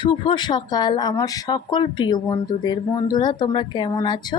শুভ সকাল আমার সকল প্রিয় বন্ধুরা, তোমরা কেমন আছো?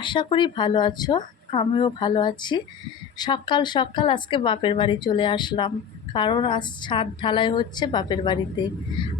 আশা করি ভালো আছো। আমিও ভালো আছি। সকাল সকাল আজকে বাপের বাড়ি চলে আসলাম, কারণ আজ ছাদ ঢালাই হচ্ছে বাপের বাড়িতে।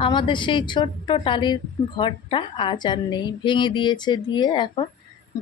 আমাদের সেই ছোট্ট টালির ঘরটা আজ আর নেই, ভেঙে দিয়েছে, দিয়ে এখন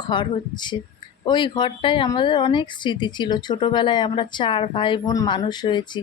ঘর হচ্ছে। ওই ঘরটায় আমাদের অনেক স্মৃতি ছিল। ছোটোবেলায় আমরা 4 ভাই বোন মানুষ হয়েছি।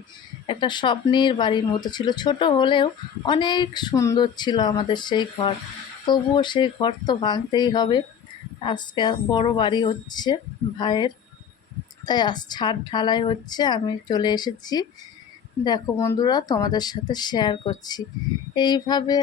একটা স্বপ্নের বাড়ির মতো ছিল, ছোট হলেও অনেক সুন্দর ছিল আমাদের সেই ঘর। তবুও সেই ঘর তো ভাঙতেই হবে। আজকে বড় বাড়ি হচ্ছে ভাইয়ের, তাই আজ ছাদ ঢালাই হচ্ছে। আমি চলে এসেছি, দেখো বন্ধুরা, তোমাদের সাথে শেয়ার করছি। এইভাবে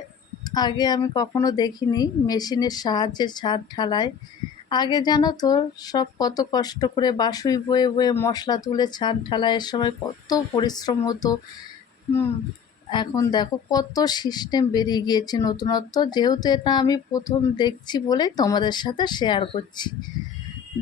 আগে আমি কখনো দেখিনি, মেশিনের সাহায্যে ছাদ ঢালাই। আগে জানো তো, সব কত কষ্ট করে বাসুই বয়ে বয়ে মশলা তুলে ছাদ ঢালাইয়ের সময় কত পরিশ্রম হতো। এখন দেখো কত সিস্টেম বেরিয়ে গিয়েছে, নতুনত্ব। যেহেতু এটা আমি প্রথম দেখছি বলেই তোমাদের সাথে শেয়ার করছি।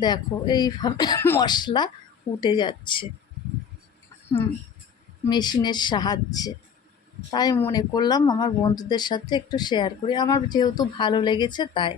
দেখো এইভাবে মশলা উঠে যাচ্ছে মেশিনের সাহায্যে। তাই মনে করলাম আমার বন্ধুদের সাথে একটু শেয়ার করি, আমার যেহেতু ভালো লেগেছে তাই।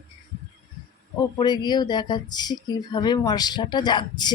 ওপরে গিয়েও দেখাচ্ছি কিভাবে মশলাটা যাচ্ছে।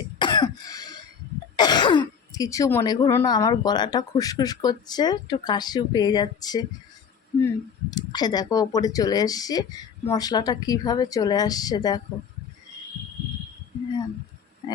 কিছু মনে করো না, আমার গলাটা খুসখুস করছে, একটু কাশিও পেয়ে যাচ্ছে। দেখো ওপরে চলে এসেছি, মশলাটা কিভাবে চলে আসছে দেখো।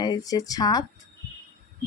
এই যে ছাদ,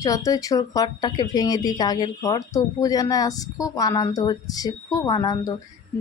যতই ঘরটাকে ভেঙে দিক আগের ঘর, তবুও যেন আজ খুব আনন্দ হচ্ছে, খুব আনন্দ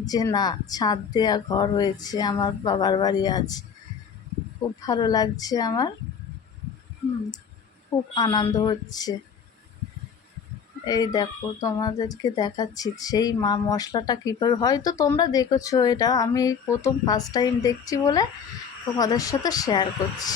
যে না, ছাদ দেয়া ঘর হয়েছে আমার বাবার বাড়ি আজ। খুব ভালো লাগছে আমার, খুব আনন্দ হচ্ছে। এই দেখো তোমাদেরকে দেখাচ্ছি সেই মশলাটা কীভাবে, হয়তো তোমরা দেখেছো, এটা আমি এই প্রথম ফার্স্ট টাইম দেখছি বলে তোমাদের সাথে শেয়ার করছি।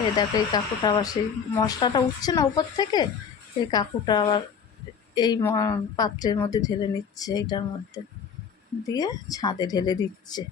এই দেখো এই কাকুটা আবার সেই মশলাটা উঠছে না উপর থেকে, এই কাকুটা আবার এই পাত্রের মধ্যে ঢেলে নিচ্ছে, এইটার মধ্যে দিয়ে ছাদে ঢেলে দিচ্ছে।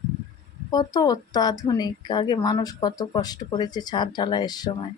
কত অত্যাধুনিক, আগে মানুষ কত কষ্ট করেছে ছাদ ঢালাইয়ের সময়।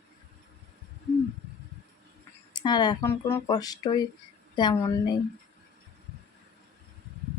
আর এখন কোনো কষ্টই তেমন নেই।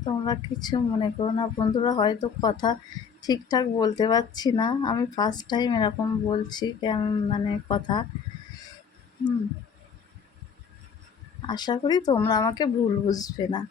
তোমরা কিছু মনে করো না বন্ধুরা, হয়তো কথা ঠিকঠাক বলতে পারছি না, আমি ফার্স্ট টাইম এরকম বলছি মানে কথা। আশা করি তোমরা আমাকে ভুল বুঝবে না।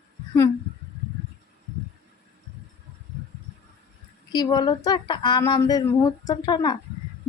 কি বলো তো, একটা আনন্দের মুহূর্তটা না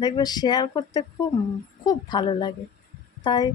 দেখবে শেয়ার করতে খুব খুব ভালো লাগে। তাই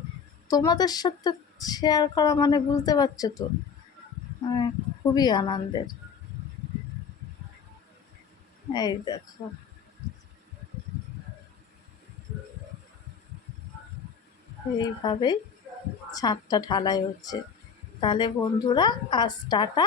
তোমাদের সাথে শেয়ার করা মানে বুঝতে পারছো তো, খুবই আনন্দের। এই দেখো এইভাবেই ছাদটা ঢালাই হচ্ছে। তাহলে বন্ধুরা আজ টাটা,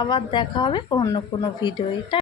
আবার দেখা হবে অন্য কোনো ভিডিওটা।